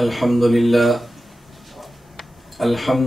الحمد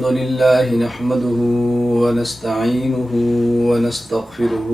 لله نحمده ونستعينه ونستغفره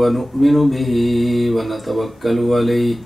ونؤمن به ونتوكل عليه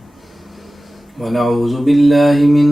ونعوذ بالله من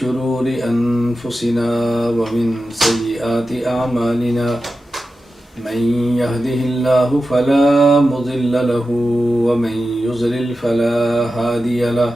شرور أنفسنا ومن سيئات أعمالنا من يهده الله فلا مضل له ومن يضلل فلا هادي له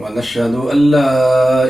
ونشهد أن لا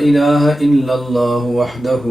إله إلا الله وحده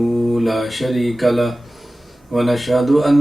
لا شريك له ونشهد أن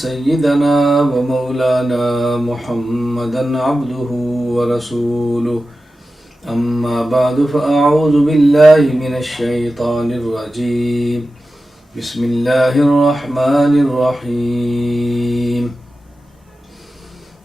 سيدنا ومولانا محمدا عبده ورسوله أما بعد فأعوذ بالله من الشيطان الرجيم بسم الله الرحمن الرحيم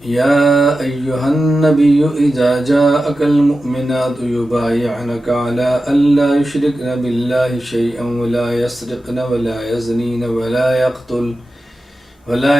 يا أيها النبي إذا جاءك المؤمنات يبايعنك على أن لا يشركن بالله شيئا ولا يسرقن ولا يزنين ولا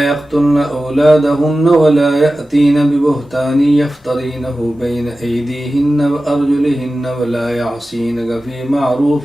يقتلن أولادهن ولا يأتين ببهتان يفترينه بين أيديهن وأرجلهن ولا يعصينك في معروف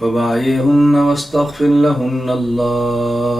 فبايعهن واستغفر لهن الله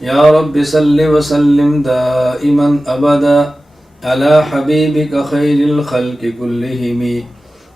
يا رب صل وسلم دائما أبدا على حبيبك خير الخلق كلهم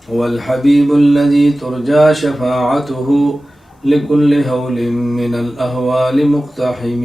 هو الحبيب الذي ترجى شفاعته لكل هول من الأهوال مقتحم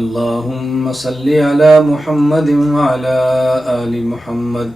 اللهم صل على محمد وعلى آل محمد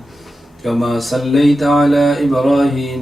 كما صليت على إبراهيم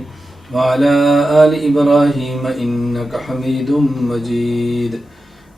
وعلى آل إبراهيم إنك حميد مجيد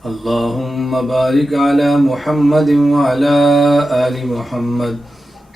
اللهم بارك على محمد وعلى آل محمد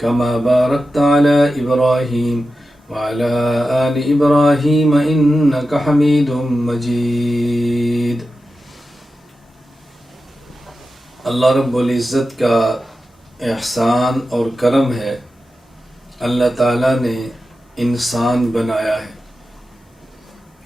كما باركت على إبراهيم وعلى آل إبراهيم إنك حميد مجيد۔ اللہ رب العزت کا احسان اور کرم ہے، اللہ تعالیٰ نے انسان بنایا ہے،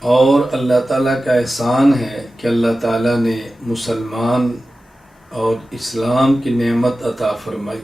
اور اللہ تعالیٰ کا احسان ہے کہ اللہ تعالیٰ نے مسلمان اور اسلام کی نعمت عطا فرمائی۔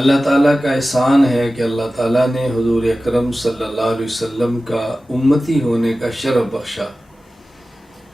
اللہ تعالیٰ کا احسان ہے کہ اللہ تعالیٰ نے حضور اکرم صلی اللہ علیہ وسلم کا امتی ہونے کا شرف بخشا۔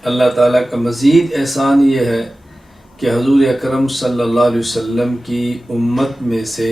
اللہ تعالیٰ کا مزید احسان یہ ہے کہ حضور اکرم صلی اللہ علیہ وسلم کی امت میں سے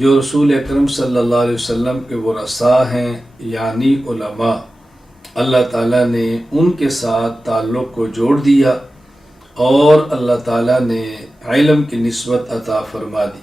جو رسول اکرم صلی اللہ علیہ وسلم کے ورثاء ہیں یعنی علماء، اللہ تعالیٰ نے ان کے ساتھ تعلق کو جوڑ دیا اور اللہ تعالیٰ نے علم کی نسبت عطا فرما دی۔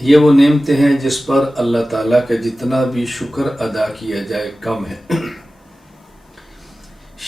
یہ وہ نعمتیں ہیں جس پر اللہ تعالیٰ کا جتنا بھی شکر ادا کیا جائے کم ہے۔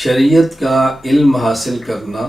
شریعت کا علم حاصل کرنا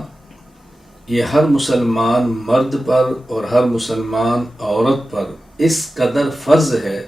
یہ ہر مسلمان مرد پر اور ہر مسلمان عورت پر اس قدر فرض ہے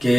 کہ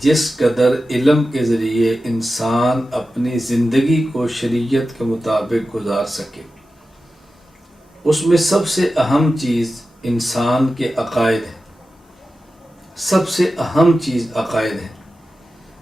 جس قدر علم کے ذریعے انسان اپنی زندگی کو شریعت کے مطابق گزار سکے۔ اس میں سب سے اہم چیز انسان کے عقائد ہیں، سب سے اہم چیز عقائد ہے،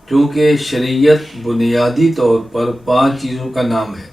کیونکہ شریعت بنیادی طور پر 5 چیزوں کا نام ہے۔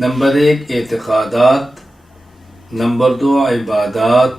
نمبر 1 اعتقادات، نمبر 2 عبادات،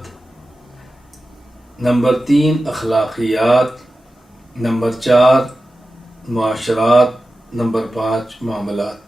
نمبر 3 اخلاقیات، نمبر 4 معاشرات، نمبر 5 معاملات۔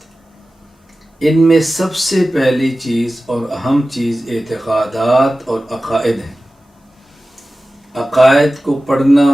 ان میں سب سے پہلی چیز اور اہم چیز اعتقادات اور عقائد ہیں۔ عقائد کو پڑھنا،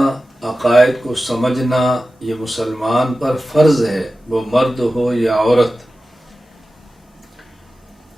عقائد کو سمجھنا یہ مسلمان پر فرض ہے، وہ مرد ہو یا عورت۔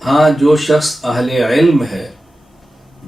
ہاں، جو شخص اہل علم ہے،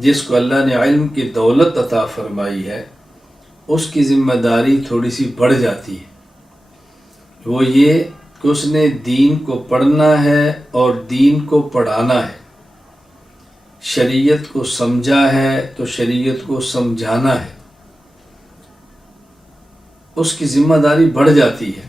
جس کو اللہ نے علم کی دولت عطا فرمائی ہے، اس کی ذمہ داری تھوڑی سی بڑھ جاتی ہے۔ وہ یہ کہ اس نے دین کو پڑھنا ہے اور دین کو پڑھانا ہے، شریعت کو سمجھا ہے تو شریعت کو سمجھانا ہے، اس کی ذمہ داری بڑھ جاتی ہے۔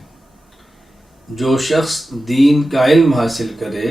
جو شخص دین کا علم حاصل کرے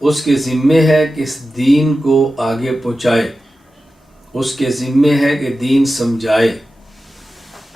اس کے ذمے ہے کہ اس دین کو آگے پہنچائے، اس کے ذمے ہے کہ دین سمجھائے۔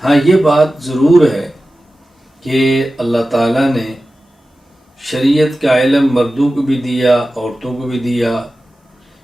ہاں، یہ بات ضرور ہے کہ اللہ تعالیٰ نے شریعت کا علم مردوں کو بھی دیا، عورتوں کو بھی دیا۔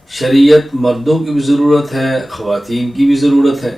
شریعت مردوں کی بھی ضرورت ہے، خواتین کی بھی ضرورت ہے۔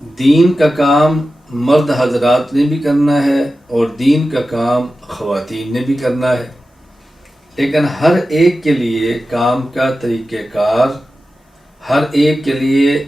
دین کا کام مرد حضرات نے بھی کرنا ہے اور دین کا کام خواتین نے بھی کرنا ہے، لیکن ہر ایک کے لیے کام کا طریقہ کار، ہر ایک کے لیے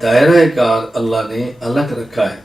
دائرہ کار اللہ نے الگ رکھا ہے۔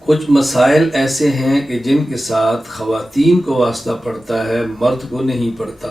کچھ مسائل ایسے ہیں کہ جن کے ساتھ خواتین کو واسطہ پڑتا ہے، مرد کو نہیں پڑتا،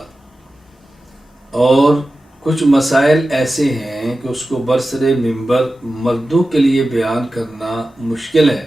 اور کچھ مسائل ایسے ہیں کہ اس کو برسر منبر مردوں کے لیے بیان کرنا مشکل ہے،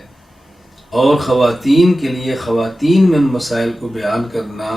اور خواتین کے لیے خواتین میں ان مسائل کو بیان کرنا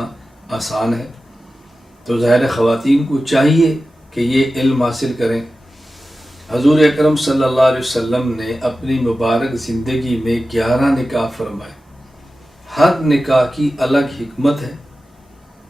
آسان ہے۔ تو ظاہر خواتین کو چاہیے کہ یہ علم حاصل کریں۔ حضور اکرم صلی اللہ علیہ وسلم نے اپنی مبارک زندگی میں 11 نکاح فرمائے۔ ہر نکاح کی الگ حکمت ہے،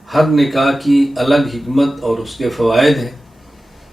ہر نکاح کی الگ حکمت اور اس کے فوائد ہیں۔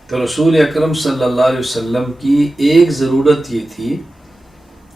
تو رسول اکرم صلی اللہ علیہ وسلم کی ایک ضرورت یہ تھی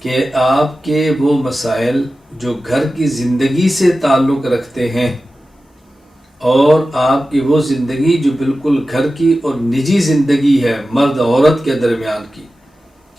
کہ آپ کے وہ مسائل جو گھر کی زندگی سے تعلق رکھتے ہیں، اور آپ کی وہ زندگی جو بالکل گھر کی اور نجی زندگی ہے مرد عورت کے درمیان کی،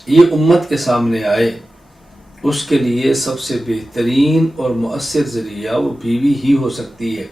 یہ امت کے سامنے آئے۔ اس کے لیے سب سے بہترین اور مؤثر ذریعہ وہ بیوی ہی ہو سکتی ہے۔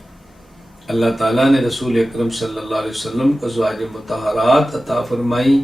اللہ تعالیٰ نے رسول اکرم صلی اللہ علیہ وسلم کو ازواج مطہرات عطا فرمائی،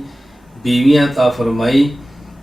بیویاں عطا فرمائی۔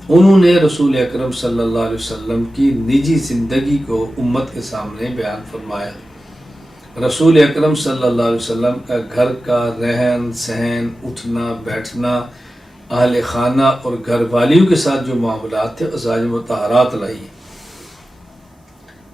انہوں نے رسول اکرم صلی اللہ علیہ وسلم کی نجی زندگی کو امت کے سامنے بیان فرمایا۔ رسول اکرم صلی اللہ علیہ وسلم کا گھر کا رہن سہن، اٹھنا بیٹھنا، اہل خانہ اور گھر والیوں کے ساتھ جو معاملات تھے ازواج مطہرات لائی۔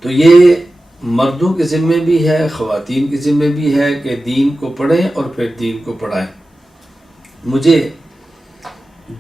تو یہ مردوں کے ذمے بھی ہے، خواتین کے ذمے بھی ہے کہ دین کو پڑھیں اور پھر دین کو پڑھائیں۔ مجھے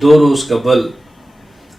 2 روز قبل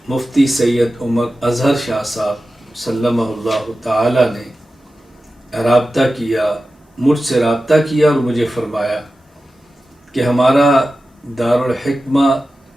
مفتی سید عمر اظہر شاہ صاحب سلمہ اللہ تعالی نے رابطہ کیا، مجھ سے رابطہ کیا اور مجھے فرمایا کہ ہمارا دارالحکمہ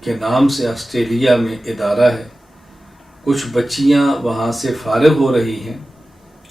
کے نام سے آسٹریلیا میں ادارہ ہے، کچھ بچیاں وہاں سے فارغ ہو رہی ہیں،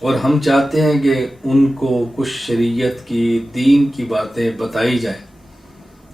اور ہم چاہتے ہیں کہ ان کو کچھ شریعت کی، دین کی باتیں بتائی جائیں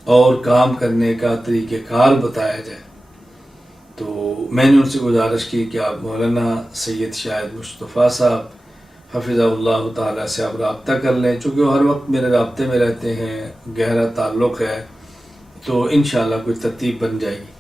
اور کام کرنے کا طریقہ کار بتایا جائے۔ تو میں نے ان سے گزارش کی کہ آپ مولانا سید شاہد مصطفیٰ صاحب حفظہ اللہ تعالیٰ سے آپ رابطہ کر لیں، چونکہ وہ ہر وقت میرے رابطے میں رہتے ہیں، گہرا تعلق ہے، تو انشاءاللہ کوئی ترتیب بن جائے گی۔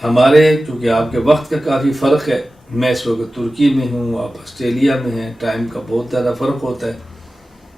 ہمارے چونکہ آپ کے وقت کا کافی فرق ہے، میں اس وقت ترکی میں ہوں، آپ آسٹریلیا میں ہیں، ٹائم کا بہت زیادہ فرق ہوتا ہے،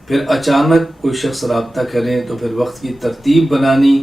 پھر اچانک کوئی شخص رابطہ کریں تو پھر وقت کی ترتیب بنانی،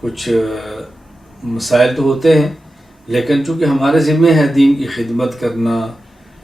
کچھ مسائل تو ہوتے ہیں، لیکن چونکہ ہمارے ذمہ ہے دین کی خدمت کرنا،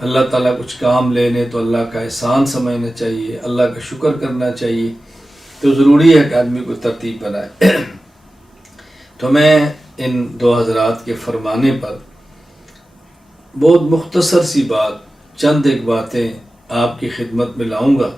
اللہ تعالیٰ کچھ کام لینے تو اللہ کا احسان سمجھنا چاہیے، اللہ کا شکر کرنا چاہیے، تو ضروری ہے کہ آدمی کو ترتیب بنائے۔ تو میں ان 2 حضرات کے فرمانے پر بہت مختصر سی بات، چند ایک باتیں آپ کی خدمت میں لاؤں گا۔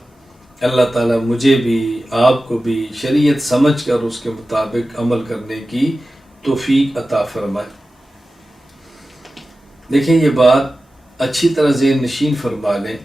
اللہ تعالیٰ مجھے بھی آپ کو بھی شریعت سمجھ کر اس کے مطابق عمل کرنے کی توفیق عطا فرمائے۔ دیکھیں یہ بات اچھی طرح ذہن نشین فرما لیں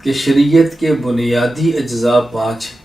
کہ شریعت کے بنیادی اجزاء 5 ہیں: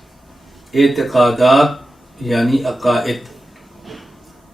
اعتقادات یعنی عقائد،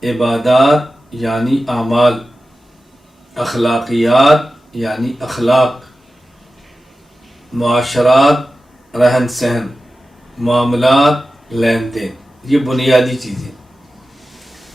عبادات یعنی اعمال، اخلاقیات یعنی اخلاق، معاشرات رہن سہن، معاملات لین دین، یہ بنیادی چیزیں۔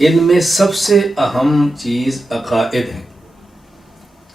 ان میں سب سے اہم چیز عقائد ہیں۔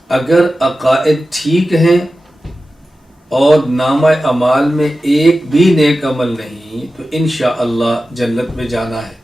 اگر عقائد ٹھیک ہیں اور نامہ اعمال میں ایک بھی نیک عمل نہیں تو انشاءاللہ جنت میں جانا ہے،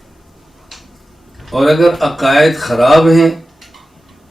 اور اگر عقائد خراب ہیں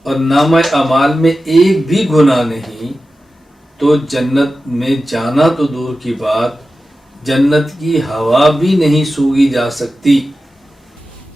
اور نامہ اعمال میں ایک بھی گناہ نہیں تو جنت میں جانا تو دور کی بات، جنت کی ہوا بھی نہیں سونگھی جا سکتی۔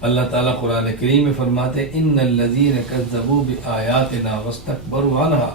اللہ تعالیٰ قرآن کریم میں فرماتے ہیں ان الذین کذبوا بآیاتنا واستکبروا عنہا۔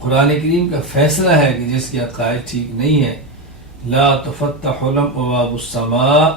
قرآن کریم کا فیصلہ ہے کہ جس کے عقائد ٹھیک نہیں ہے، لا تفتح لهم ابواب السماء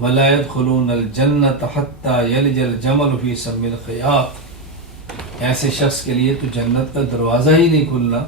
ولا يدخلون الجنۃ حتى یلج الجمل فی سم الخیاط۔ ایسے شخص کے لیے تو جنت کا دروازہ ہی نہیں کھلنا،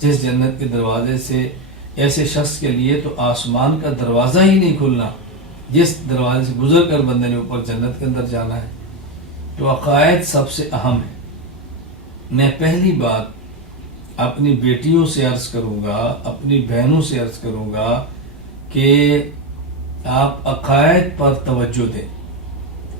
جس جنت کے دروازے سے، ایسے شخص کے لیے تو آسمان کا دروازہ ہی نہیں کھلنا، جس دروازے سے گزر کر بندے نے اوپر جنت کے اندر جانا ہے۔ تو عقائد سب سے اہم ہے۔ میں پہلی بات اپنی بیٹیوں سے عرض کروں گا، اپنی بہنوں سے عرض کروں گا کہ آپ عقائد پر توجہ دیں۔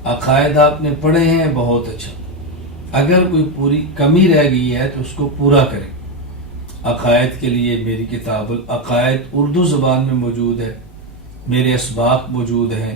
عقائد آپ نے پڑھے ہیں، بہت اچھا، اگر کوئی پوری کمی رہ گئی ہے تو اس کو پورا کریں۔ عقائد کے لیے میری کتاب العقائد اردو زبان میں موجود ہے، میرے اسباق موجود ہیں،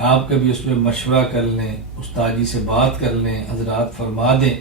آپ کبھی اس پہ مشورہ کر لیں، استاد جی سے بات کر لیں، حضرات فرما دیں،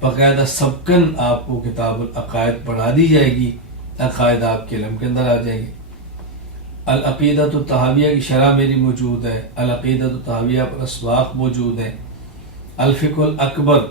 باقاعدہ سبکن آپ کو کتاب العقائد پڑھا دی جائے گی، عقائد آپ کے علم کے اندر آ جائیں گے۔ العقیدۃ الطحاویہ کی شرح میری موجود ہے، العقیدۃ الطحاویہ پر اسباق موجود ہیں، الفقہ الاکبر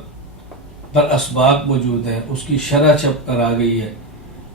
پر اسباق موجود ہیں، اس کی شرح چھپ کر آ گئی ہے،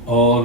اور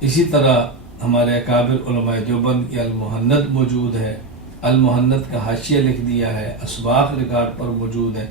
اسی طرح ہمارے اکابر علماء دیوبند کی المہند موجود ہے، المہند کا حاشیہ لکھ دیا ہے، اسباق ریکارڈ پر موجود ہے۔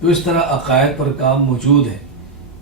تو اس طرح عقائد پر کام موجود ہے۔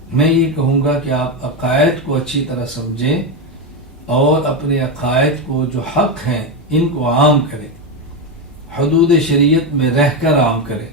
میں یہ کہوں گا کہ آپ عقائد کو اچھی طرح سمجھیں اور اپنے عقائد کو جو حق ہیں ان کو عام کریں، حدود شریعت میں رہ کر عام کریں،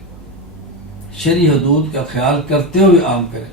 شرعی حدود کا خیال کرتے ہوئے عام کریں۔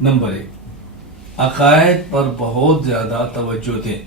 نمبر 1، عقائد پر بہت زیادہ توجہ دیں،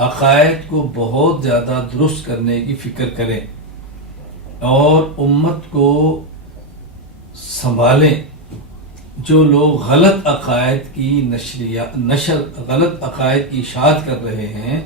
عقائد کو بہت زیادہ درست کرنے کی فکر کریں اور امت کو سنبھالیں۔ جو لوگ غلط عقائد کی نشر غلط عقائد کی اشاعت کر رہے ہیں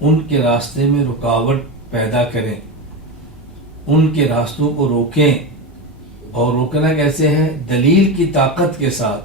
ان کے راستے میں رکاوٹ پیدا کریں، ان کے راستوں کو روکیں، اور روکنا کیسے ہے؟ دلیل کی طاقت کے ساتھ،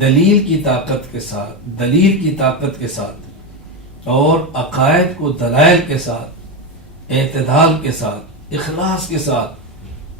دلیل کی طاقت کے ساتھ، دلیل کی طاقت کے ساتھ، اور عقائد کو دلائل کے ساتھ، اعتدال کے ساتھ، اخلاص کے ساتھ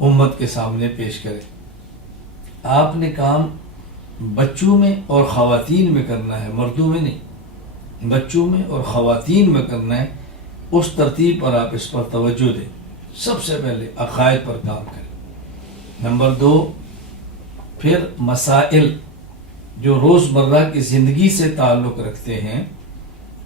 امت کے سامنے پیش کریں۔ آپ نے کام بچوں میں اور خواتین میں کرنا ہے، مردوں میں نہیں، بچوں میں اور خواتین میں کرنا ہے۔ اس ترتیب پر آپ اس پر توجہ دیں۔ سب سے پہلے عقائد پر کام کریں۔ نمبر 2، پھر مسائل جو روزمرہ کی زندگی سے تعلق رکھتے ہیں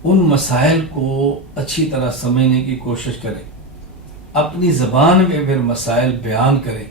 ان مسائل کو اچھی طرح سمجھنے کی کوشش کریں، اپنی زبان میں پھر مسائل بیان کریں،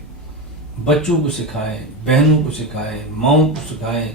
بچوں کو سکھائیں، بہنوں کو سکھائیں، ماؤں کو سکھائیں،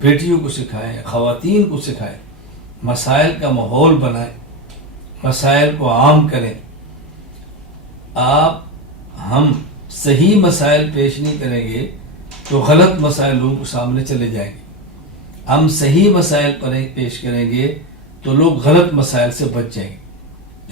بیٹیوں کو سکھائیں، خواتین کو سکھائیں، مسائل کا ماحول بنائیں، مسائل کو عام کریں۔ ہم صحیح مسائل پیش نہیں کریں گے تو غلط مسائل لوگوں کے سامنے چلے جائیں گے، ہم صحیح مسائل پر پیش کریں گے تو لوگ غلط مسائل سے بچ جائیں گے۔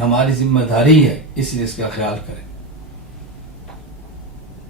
ہماری ذمہ داری ہے، اس لیے اس کا خیال کریں۔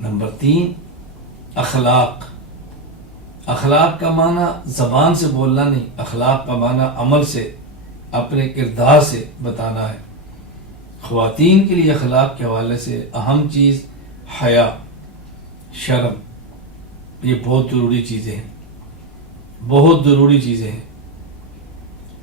نمبر 3، اخلاق۔ اخلاق کا معنی زبان سے بولنا نہیں، اخلاق کا معنی عمل سے، اپنے کردار سے بتانا ہے۔ خواتین کے لیے اخلاق کے حوالے سے اہم چیز حیا، شرم، یہ بہت ضروری چیزیں ہیں، بہت ضروری چیزیں ہیں۔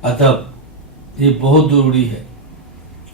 ادب، یہ بہت ضروری ہے،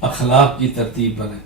اخلاق کی ترتیب بنائیں۔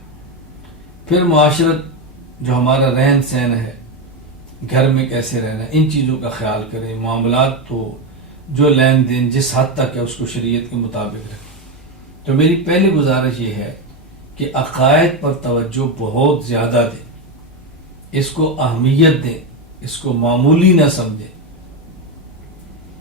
پھر معاشرت، جو ہمارا رہن سہن ہے، گھر میں کیسے رہنا، ان چیزوں کا خیال کریں۔ معاملات تو جو لین دین جس حد تک ہے اس کو شریعت کے مطابق رکھیں۔ تو میری پہلی گزارش یہ ہے کہ عقائد پر توجہ بہت زیادہ دیں، اس کو اہمیت دیں، اس کو معمولی نہ سمجھیں،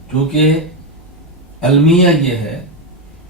کیونکہ المیہ یہ ہے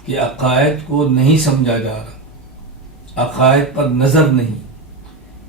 کہ عقائد کو نہیں سمجھا جا رہا، عقائد پر نظر نہیں،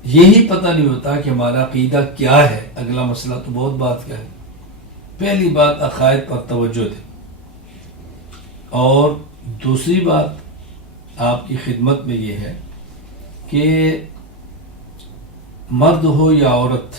یہی پتہ نہیں ہوتا کہ ہمارا عقیدہ کیا ہے۔ اگلا مسئلہ تو بہت بات کا ہے۔ پہلی بات عقائد پر توجہ دیں، اور دوسری بات آپ کی خدمت میں یہ ہے کہ مرد ہو یا عورت،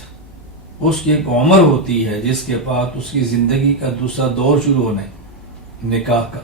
اس کی ایک عمر ہوتی ہے جس کے بعد اس کی زندگی کا دوسرا دور شروع ہونا ہے، نکاح کا۔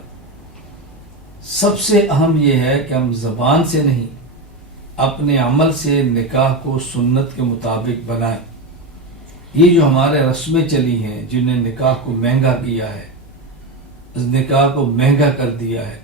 سب سے اہم یہ ہے کہ ہم زبان سے نہیں، اپنے عمل سے نکاح کو سنت کے مطابق بنائیں۔ یہ جو ہمارے رسمیں چلی ہیں، جن نے نکاح کو مہنگا کیا ہے، اس نکاح کو مہنگا کر دیا ہے،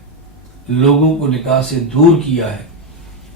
لوگوں کو نکاح سے دور کیا ہے،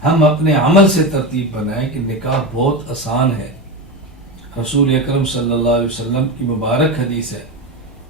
ہم اپنے عمل سے ترتیب بنائیں کہ نکاح بہت آسان ہے۔ رسول اکرم صلی اللہ علیہ وسلم کی مبارک حدیث ہے،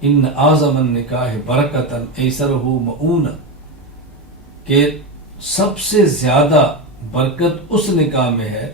ان اعظم النکاح برکتاً ایسرہ مؤونہ، کہ سب سے زیادہ برکت اس نکاح میں ہے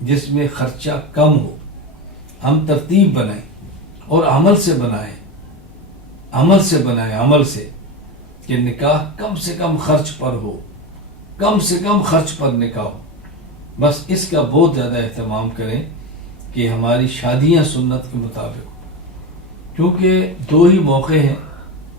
جس میں خرچہ کم ہو، ہم ترتیب بنائیں اور عمل سے بنائیں، عمل سے کہ نکاح کم سے کم خرچ پر ہو، کم سے کم خرچ پر نکاح ہو. بس اس کا بہت زیادہ اہتمام کریں کہ ہماری شادیاں سنت کے مطابق ہوں، کیونکہ دو ہی موقع ہیں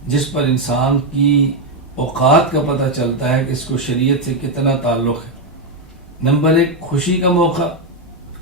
جس پر انسان کی اوقات کا پتہ چلتا ہے کہ اس کو شریعت سے کتنا تعلق ہے. نمبر 1 خوشی کا موقع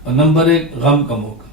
اور نمبر 1 غم کا موقع.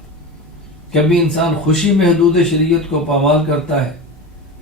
کبھی انسان خوشی میں حدود شریعت کو پامال کرتا ہے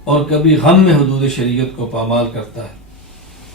اور کبھی غم میں حدود شریعت کو پامال کرتا ہے.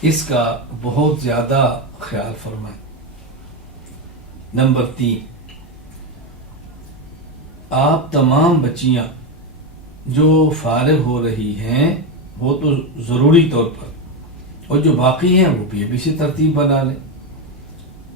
اس کا بہت زیادہ خیال فرمائیں. نمبر 3 آپ تمام بچیاں جو فارغ ہو رہی ہیں وہ تو ضروری طور پر، اور جو باقی ہیں وہ بھی اسی ترتیب بنا لیں.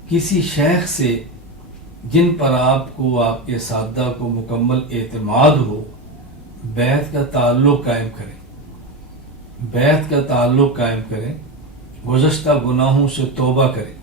کسی شیخ سے جن پر آپ کو، آپ کے اساتذہ کو مکمل اعتماد ہو، بیعت کا تعلق قائم کریں، گزشتہ گناہوں سے توبہ کریں،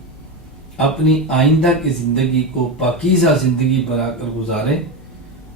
اپنی آئندہ کی زندگی کو پاکیزہ زندگی بنا کر گزاریں،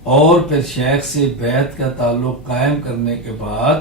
اور پھر شیخ سے بیعت کا تعلق قائم کرنے کے بعد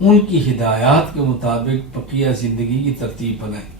ان کی ہدایات کے مطابق بقیہ زندگی کی ترتیب بنائیں.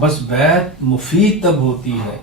بس بیعت مفید تب ہوتی ہے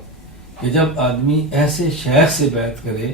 کہ جب آدمی ایسے شیخ سے بیعت کرے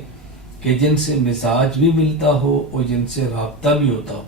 کہ جن سے مزاج بھی ملتا ہو اور جن سے رابطہ بھی ہوتا ہو.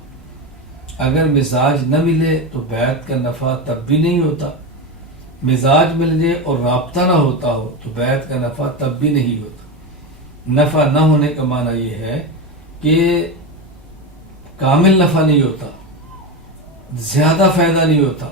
اگر مزاج نہ ملے تو بیعت کا نفع تب بھی نہیں ہوتا، مزاج مل جائے اور رابطہ نہ ہوتا ہو تو بیعت کا نفع تب بھی نہیں ہوتا. نفع نہ ہونے کا معنی یہ ہے کہ کامل نفع نہیں ہوتا، زیادہ فائدہ نہیں ہوتا،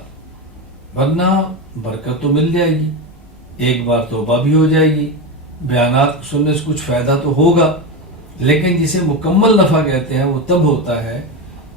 ورنہ برکت تو مل جائے گی، ایک بار توبہ بھی ہو جائے گی، بیانات سننے سے کچھ فائدہ تو ہوگا. لیکن جسے مکمل نفع کہتے ہیں وہ تب ہوتا ہے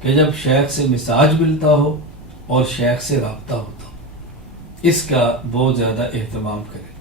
کہ جب شیخ سے مزاج ملتا ہو اور شیخ سے رابطہ ہوتا ہو. اس کا بہت زیادہ اہتمام کریں.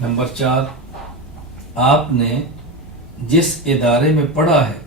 نمبر 4 آپ نے جس ادارے میں پڑھا ہے،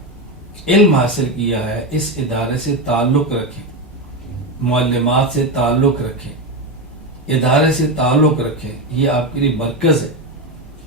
علم حاصل کیا ہے، اس ادارے سے تعلق رکھیں، معلمات سے تعلق رکھیں، ادارے سے تعلق رکھیں. یہ آپ کے لیے مرکز ہے،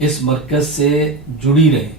اس مرکز سے جڑی رہیں،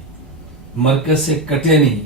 مرکز سے کٹے نہیں.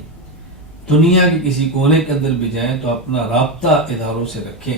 دنیا کے کسی کونے کے اندر بھی جائیں تو اپنا رابطہ اداروں سے رکھیں،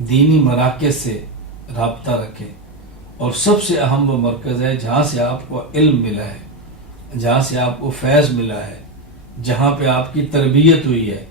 دینی مراکز سے رابطہ رکھیں. اور سب سے اہم وہ مرکز ہے جہاں سے آپ کو علم ملا ہے، جہاں سے آپ کو فیض ملا ہے، جہاں پہ آپ کی تربیت ہوئی ہے،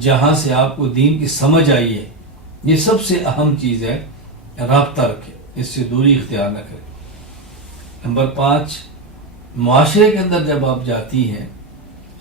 جہاں سے آپ کو دین کی سمجھ آئی ہے. یہ سب سے اہم چیز ہے، رابطہ رکھیں، اس سے دوری اختیار نہ کریں. نمبر 5 معاشرے کے اندر جب آپ جاتی ہیں،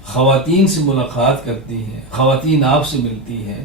خواتین سے ملاقات کرتی ہیں، خواتین آپ سے ملتی ہیں،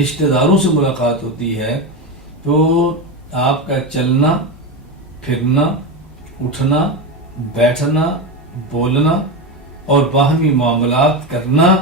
رشتہ داروں سے ملاقات ہوتی ہے، تو آپ کا چلنا پھرنا، اٹھنا بیٹھنا، بولنا اور باہمی معاملات کرنا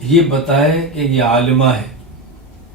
یہ بتائے کہ یہ عالمہ ہے،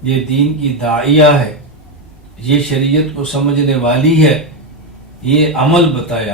یہ دین کی داعیہ ہے، یہ شریعت کو سمجھنے والی ہے. یہ عمل بتائے،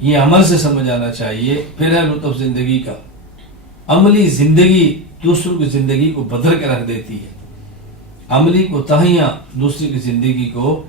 یہ عمل سے سمجھ آنا چاہیے. پھر ہے لطف زندگی کا. عملی زندگی دوسروں کی زندگی کو بدل کے رکھ دیتی ہے، عملی کوتاہیاں دوسرے کی زندگی کو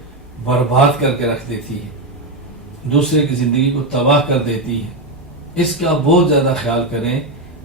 برباد کر کے رکھ دیتی ہے، دوسرے کی زندگی کو تباہ کر دیتی ہے. اس کا بہت زیادہ خیال کریں.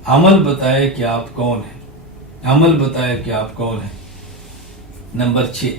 عمل بتائے کہ آپ کون ہیں. نمبر 6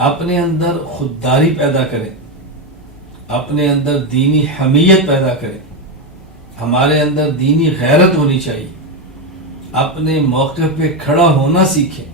اپنے اندر خودداری پیدا کریں، اپنے اندر دینی حمیت پیدا کریں. ہمارے اندر دینی غیرت ہونی چاہیے. اپنے موقع پہ کھڑا ہونا سیکھیں،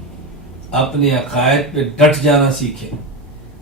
اپنے عقائد پہ ڈٹ جانا سیکھیں،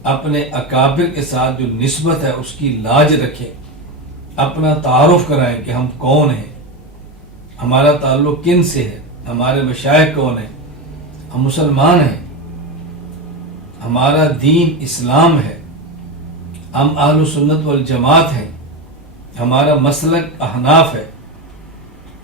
اپنے اکابر کے ساتھ جو نسبت ہے اس کی لاج رکھیں. اپنا تعارف کرائیں کہ ہم کون ہیں، ہمارا تعلق کن سے ہے، ہمارے مشائخ کون ہیں. ہم مسلمان ہیں، ہمارا دین اسلام ہے، ہم اہل سنت والجماعت ہیں، ہمارا مسلک احناف ہے،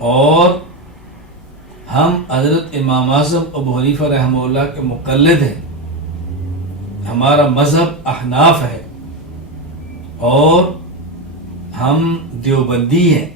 اور ہم حضرت امام اعظم ابو حنیفہ رحمہ اللہ کے مقلد ہیں. ہمارا مذہب احناف ہے اور ہم دیوبندی ہیں.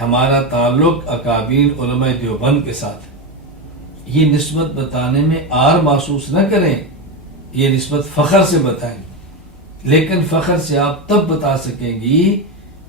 ہمارا تعلق اکابر علماء دیوبند کے ساتھ. یہ نسبت بتانے میں آر محسوس نہ کریں، یہ نسبت فخر سے بتائیں. لیکن فخر سے آپ تب بتا سکیں گی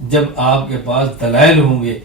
جب آپ کے پاس دلائل ہوں گے،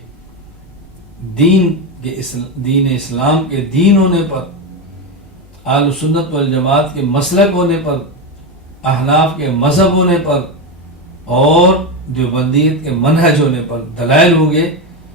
دین اسلام کے دین ہونے پر، اہل سنت والجماعت کے مسلک ہونے پر، احناف کے مذہب ہونے پر اور دیوبندیت کے منہج ہونے پر دلائل ہوں گے،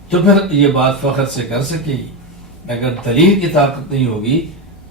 تو پھر یہ بات فخر سے کر سکے گی۔ اگر دلیل کی طاقت نہیں ہوگی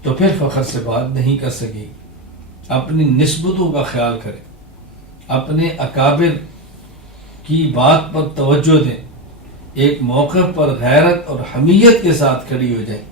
تو پھر فخر سے بات نہیں کر سکے گی۔ اپنی نسبتوں کا خیال کریں، اپنے اکابر کی بات پر توجہ دیں، ایک موقف پر غیرت اور حمیت کے ساتھ کھڑی ہو جائیں،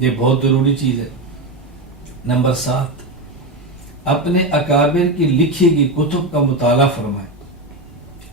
یہ بہت ضروری چیز ہے۔ نمبر 7، اپنے اکابر کی لکھی گئی کتب کا مطالعہ فرمائیں،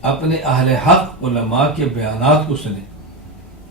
اپنے اہل حق علماء کے بیانات کو سنیں،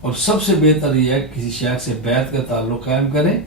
اور سب سے بہتر یہ ہے کہ کسی شیخ سے بیعت کا تعلق قائم کریں،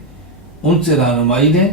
ان سے رہنمائی لیں،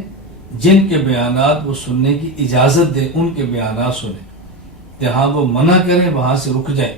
جن کے بیانات وہ سننے کی اجازت دیں ان کے بیانات سنیں، جہاں وہ منع کریں وہاں سے رک جائیں۔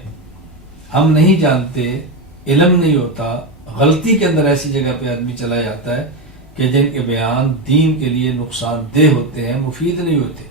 ہم نہیں جانتے، علم نہیں ہوتا، غلطی کے اندر ایسی جگہ پہ آدمی چلا جاتا ہے کہ جن کے بیان دین کے لیے نقصان دہ ہوتے ہیں، مفید نہیں ہوتے،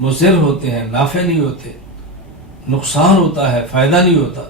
مضر ہوتے ہیں، نافع نہیں ہوتے، نقصان ہوتا ہے، فائدہ نہیں ہوتا۔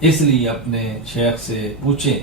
اس لیے اپنے شیخ سے پوچھیں،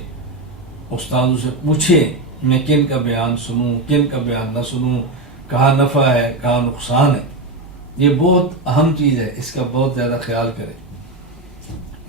استادوں سے پوچھیں میں کن کا بیان سنوں، کن کا بیان نہ سنوں، کہاں نفع ہے، کہاں نقصان ہے۔ یہ بہت اہم چیز ہے، اس کا بہت زیادہ خیال کریں۔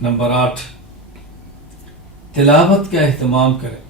نمبر 8، تلاوت کا اہتمام کریں،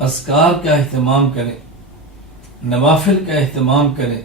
اذکار کا اہتمام کریں، نوافل کا اہتمام کریں،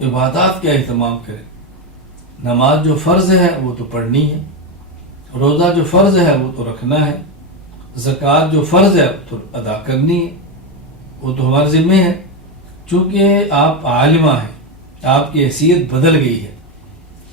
عبادات کا اہتمام کریں۔ نماز جو فرض ہے وہ تو پڑھنی ہے، روزہ جو فرض ہے وہ تو رکھنا ہے، زکوٰۃ جو فرض ہے وہ تو ادا کرنی ہے، وہ تو ہمارے ذمہ ہے۔ چونکہ آپ عالمہ ہیں، آپ کی حیثیت بدل گئی ہے،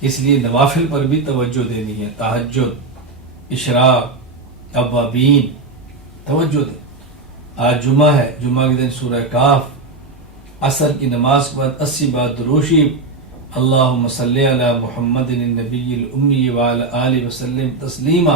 اس لیے نوافل پر بھی توجہ دینی ہے، تہجد، اشراق، اوابین، توجہ دیں۔ آج جمعہ ہے، جمعہ کے دن سورہ کاف، عصر کی نماز کے بعد 80 بار درود شریف، اللہم صلی علی محمد النبی الامی وعلی آلہ وسلم تسلیما،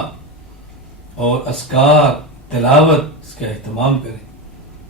اور اذکار، تلاوت، اس کا اہتمام کریں۔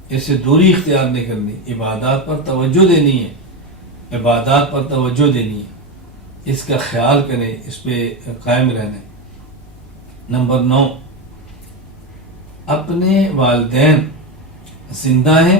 اس سے دوری اختیار نہیں کرنی، عبادات پر توجہ دینی ہے، عبادات پر توجہ دینی ہے، اس کا خیال کریں، اس پہ قائم رہنا ہے۔ نمبر 9، اپنے والدین زندہ ہیں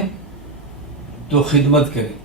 تو خدمت کریں،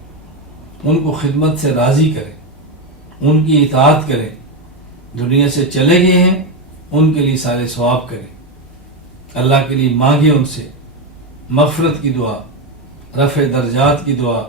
ان کو خدمت سے راضی کریں، ان کی اطاعت کریں۔ دنیا سے چلے گئے ہیں، ان کے لیے سارے ثواب کریں، اللہ کے لیے مانگیں ان سے مغفرت کی دعا، رفع درجات کی دعا،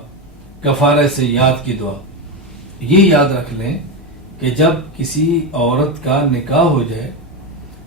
کفارہ سیئات کی دعا۔ یہ یاد رکھ لیں کہ جب کسی عورت کا نکاح ہو جائے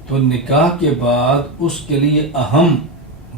تو نکاح کے بعد اس کے لیے اہم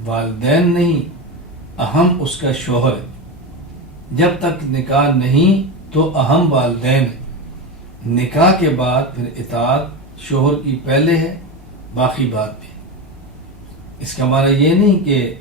والدین نہیں، اہم اس کا شوہر ہے۔ جب تک نکاح نہیں تو اہم والدین ہے، نکاح کے بعد پھر اطاعت شوہر کی پہلے ہے، باقی بات بھی۔ اس کا معنی یہ نہیں کہ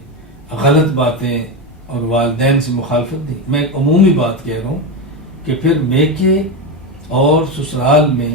غلط باتیں اور والدین سے مخالفت نہیں، میں ایک عمومی بات کہہ رہا ہوں کہ پھر میکے اور سسرال میں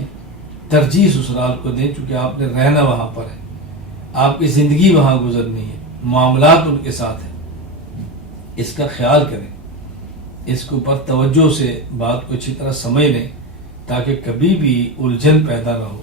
ترجیح سسرال کو دیں، چونکہ آپ نے رہنا وہاں پر ہے، آپ کی زندگی وہاں گزرنی ہے، معاملات ان کے ساتھ ہیں۔ اس کا خیال کریں، اس کے اوپر توجہ سے بات کو اچھی طرح سمجھ لیں تاکہ کبھی بھی الجھن پیدا نہ ہو،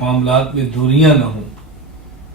معاملات میں دوریاں نہ ہوں،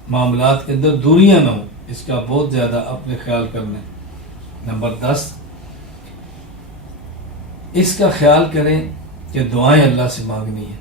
معاملات کے اندر دوریاں نہ ہوں، اس کا بہت زیادہ اپنے خیال کرنا ہے۔ نمبر 10، اس کا خیال کریں کہ دعائیں اللہ سے مانگنی ہے،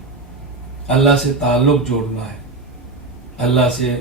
اللہ سے تعلق جوڑنا ہے، اللہ سے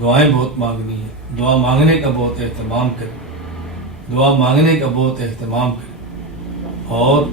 دعائیں بہت مانگنی ہے، دعا مانگنے کا بہت اہتمام کریں، دعا مانگنے کا بہت اہتمام کریں، اور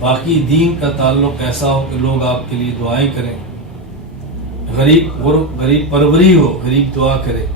باقی دین کا تعلق ایسا ہو کہ لوگ آپ کے لیے دعائیں کریں، غریب پروری ہو، غریب دعا کرے،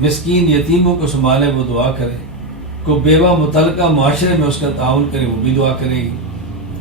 مسکین یتیموں کو سنبھالے وہ دعا کرے، کوئی بیوہ متعلقہ معاشرے میں اس کا تعاون کرے وہ بھی دعا کرے گی۔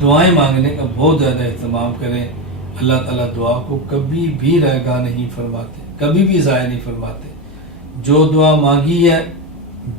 دعائیں مانگنے کا بہت زیادہ اہتمام کریں، اللہ تعالیٰ دعا کو کبھی بھی رائگاں نہیں فرماتے، کبھی بھی ضائع نہیں فرماتے۔ جو دعا مانگی ہے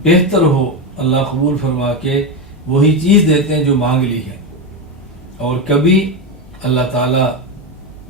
بہتر ہو اللہ قبول فرما کے وہی چیز دیتے ہیں جو مانگ لی ہے، اور کبھی اللہ تعالیٰ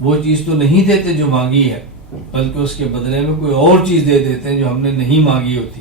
وہ چیز تو نہیں دیتے جو مانگی ہے، بلکہ اس کے بدلے میں کوئی اور چیز دے دیتے ہیں جو ہم نے نہیں مانگی ہوتی۔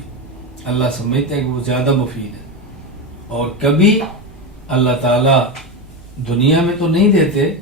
اللہ سمجھتے ہیں کہ وہ زیادہ مفید ہے، اور کبھی اللہ تعالیٰ دنیا میں تو نہیں دیتے،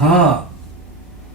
ہاں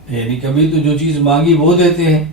یعنی کبھی تو جو چیز مانگی وہ دیتے ہیں،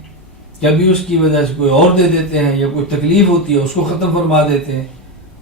کبھی اس کی وجہ سے کوئی اور دے دیتے ہیں، یا کوئی تکلیف ہوتی ہے اس کو ختم فرما دیتے ہیں،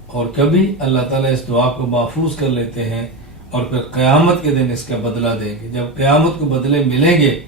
اور کبھی اللہ تعالیٰ اس دعا کو محفوظ کر لیتے ہیں اور پھر قیامت کے دن اس کا بدلہ دیں گے۔ جب قیامت کو بدلے ملیں گے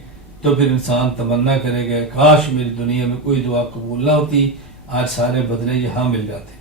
تو پھر انسان تمنا کرے گا کاش میری دنیا میں کوئی دعا قبول نہ ہوتی، آج سارے بدلے یہاں مل جاتے۔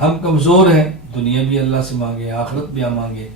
ہم کمزور ہیں، دنیا بھی اللہ سے مانگے، آخرت بھی مانگے،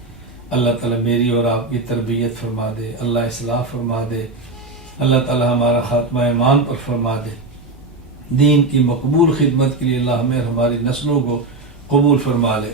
اللہ تعالیٰ میری اور آپ کی تربیت فرما دے، اللہ اصلاح فرما دے، اللہ تعالیٰ ہمارا خاتمہ ایمان پر فرما دے، دین کی مقبول خدمت کے لیے اللہ ہمیں اور ہماری نسلوں کو قبول فرما لے۔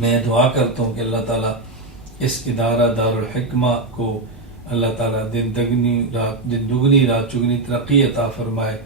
میں دعا کرتا ہوں کہ اللہ تعالیٰ اس ادارہ دارالحکمہ کو اللہ تعالیٰ دن دگنی رات چگنی ترقی عطا فرمائے،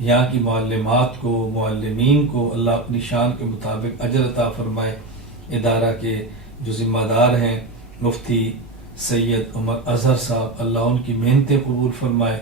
یہاں کی معلمات کو، معلمین کو اللہ اپنی شان کے مطابق اجر عطا فرمائے، ادارہ کے جو ذمہ دار ہیں مفتی سید عمر اظہر صاحب، اللہ ان کی محنتیں قبول فرمائے،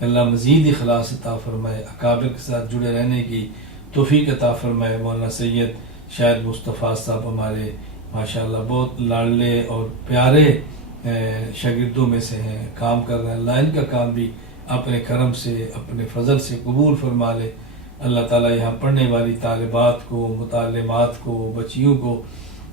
اللہ مزید اخلاص عطا فرمائے، اکابر کے ساتھ جڑے رہنے کی توفیق عطا فرمائے۔ مولانا سید شاہد مصطفیٰ صاحب ہمارے ماشاءاللہ بہت لاڈلے اور پیارے شاگردوں میں سے ہیں، کام کر رہے ہیں، اللہ ان کا کام بھی اپنے کرم سے اپنے فضل سے قبول فرما لے۔ اللہ تعالیٰ یہاں پڑھنے والی طالبات کو، متعلمات کو، بچیوں کو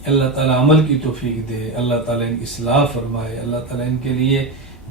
اللہ تعالیٰ عمل کی توفیق دے، اللہ تعالیٰ ان کی اصلاح فرمائے، اللہ تعالیٰ ان کے لیے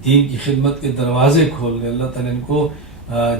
دین کی خدمت کے دروازے کھول دے، اللہ تعالیٰ ان کو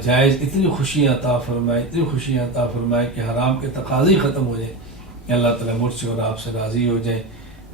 جائز اتنی خوشیاں عطا فرمائے، اتنی خوشیاں عطا فرمائے کہ حرام کے تقاضے ختم ہو جائیں، اللہ تعالیٰ مجھ سے اور آپ سے راضی ہو جائے۔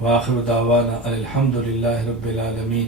وآخر دعوانا الحمد للہ رب العالمین۔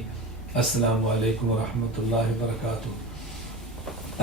السلام علیکم ورحمۃ اللہ وبرکاتہ۔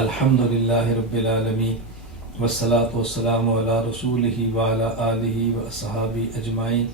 الحمد للہ رب العالمین والصلاة والسلام علی رسولہ وعلی آلہ واصحابہ اجمعین۔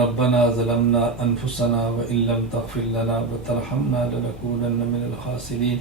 ربنا ظلمنا انفسنا وان لم تغفر لنا وترحمنا لنکونن من الخاسرین۔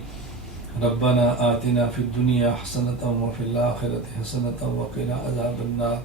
ربنا آتنا فی الدنیا حسنۃ وفی الآخرۃ حسنۃ وقنا عذاب النار۔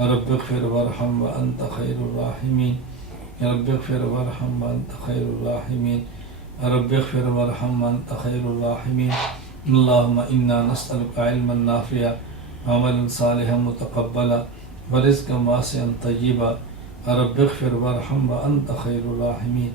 رب اغفر وارحم وانت خیر الراحمین۔ رب اغفر وارحم وانت خیر الراحمین۔ رب اغفر وارحم وانت خیر الراحمین۔ اللهم انا نسألك علما نافعا وعملا صالحا متقبلا ورزقا واسعا طیبا۔ رب اغفر وارحم وانت خیر الراحمین۔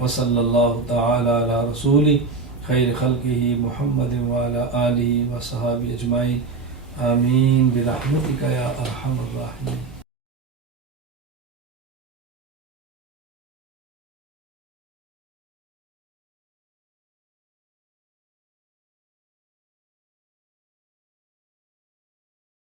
وصلی اللہ تعالی علی رسول خیر خلقہ محمد وعلی آلہ وصحابہ اجمعین۔ آمین برحمتک یا ارحم الراحمین۔